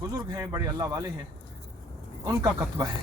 बुजुर्ग हैं, बड़े अल्लाह वाले हैं, उनका कत्बा है।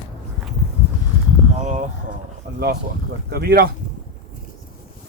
अल्लाहु अकबर कबीरा।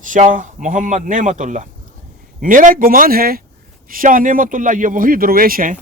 शाह मोहम्मद नेमतुल्लाह। मेरा एक गुमान है शाह नेमतुल्लाह ये वही दरवेश हैं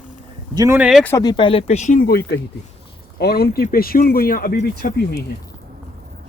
जिन्होंने 1 सदी पहले पेशीन गोई कही थी और उनकी पेशीन गोइयाँ अभी भी छपी हुई हैं।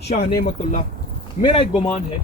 शाह नेमतुल्लाह मेरा एक गुमान है,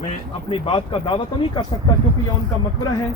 मैं अपनी बात का दावा तो नहीं कर सकता क्योंकि यह उनका मकबरा है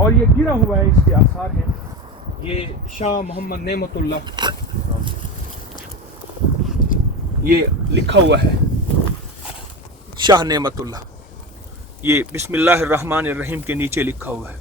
और ये गिरा हुआ है, इसके आसार हैं। ये शाह मोहम्मद नेमतुल्लाह, ये लिखा हुआ है शाह नेमतुल्लाह, ये बिस्मिल्लाहिर्रहमानिर्रहीम के नीचे लिखा हुआ है।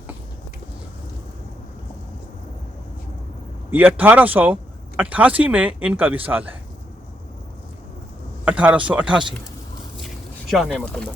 ये 1888 में इनका विसाल है, 1888 में शाह नेमतुल्लाह,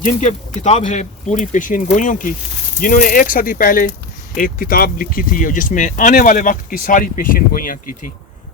जिनके किताब है पूरी पेशीन गोइयों की, जिन्होंने 1 सदी पहले एक किताब लिखी थी जिसमें आने वाले वक्त की सारी पेशीन गोइयाँ की थी।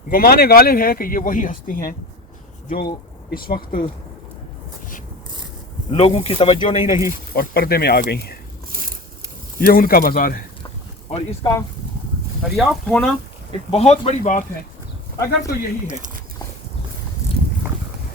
गुमाने गालिब है कि ये वही हस्ती हैं जो इस वक्त लोगों की तवज्जो नहीं रही और पर्दे में आ गई हैं। ये उनका मज़ार है और इसका दरियाफ्त होना एक बहुत बड़ी बात है। अगर तो यही है,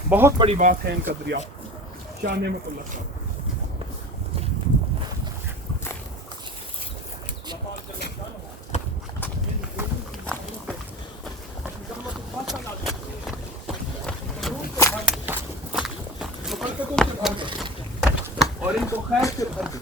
बहुत बड़ी बात है इनका दरियाफ्त। शाह नेमतुल्लाह साहब और इनको खैर से भर दे।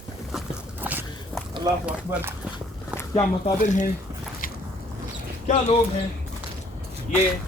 अल्लाह अकबर, क्या मकाबिर हैं, क्या लोग हैं। ये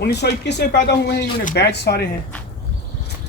1921 में पैदा हुए हैं, इन्होंने बैच सारे हैं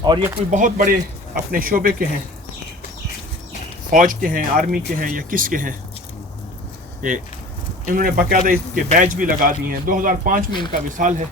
और ये कोई बहुत बड़े अपने शोबे के हैं, फौज के हैं, आर्मी के हैं या किस के हैं। ये इन्होंने बाकायदा इसके बैच भी लगा दिए हैं। 2005 में इनका विसाल है।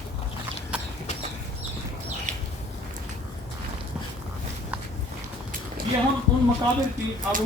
ये हम उन मकाबिर की अब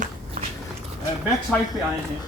बैक साइड पे आए हैं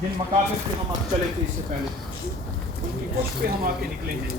जिन मकाबिर पे हम अब चले थे इससे पहले, उनकी पुष्ट पे हम आके निकले हैं।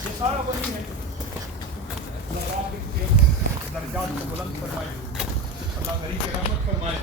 ये सारा वही है, दर्जात को बुलंद फरमाए, अल्लाह गरीब की रहमत फरमाए।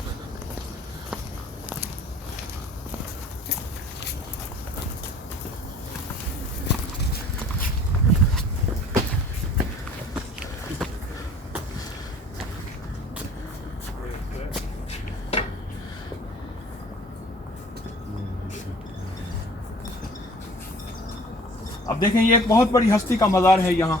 अब देखें, ये एक बहुत बड़ी हस्ती का मज़ार है यहाँ।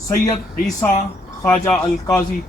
सैयद ईसा ख्वाजा अल काजी,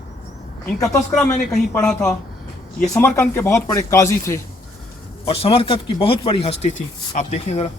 इनका तस्करा मैंने कहीं पढ़ा था। ये समरकंद के बहुत बड़े काजी थे और समरकंद की बहुत बड़ी हस्ती थी। आप देखें ज़रा,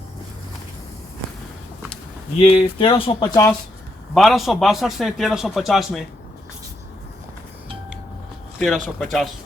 ये 1262 से 1350 में 1350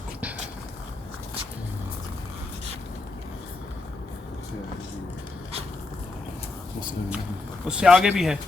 उससे आगे भी है,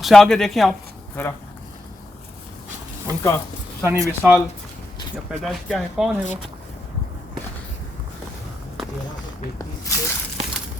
उससे आगे देखें आप जरा, उनका सनी विसाल या पैदाइश क्या है, कौन है वो?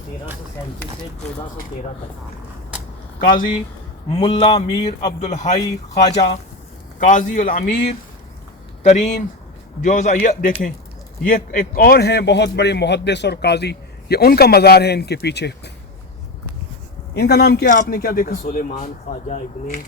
1337 से 1413 तक काजी मुल्ला मीर अब्दुल हाई ख्वाजा काजी उल अमीर तरीन जोजा। ये देखें, ये एक और हैं बहुत बड़े मुहद्दिस और काजी, ये उनका मज़ार है इनके पीछे। इनका नाम क्या, आपने क्या देखा? सुलेमान ख्वाजा इब्ने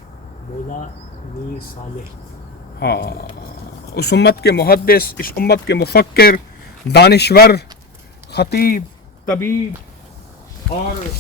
मौला मीर सालेह। हाँ, उस उम्मत के मुहद्दिस, इस उम्मत के मुफक्किर, दानिश्वर, खतीब, तबीब और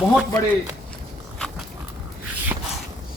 बहुत बड़े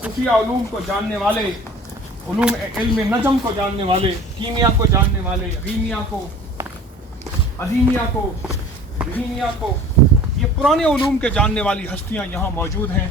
खुफिया उलूम को जानने वाले, उलूम इल्म नजम को जानने वाले, कीमिया को जानने वाले, रीमिया को, अजीमिया को, रहीमिया को, ये पुराने उलूम के जानने वाली हस्तियां यहाँ मौजूद हैं,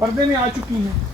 पर्दे में आ चुकी हैं।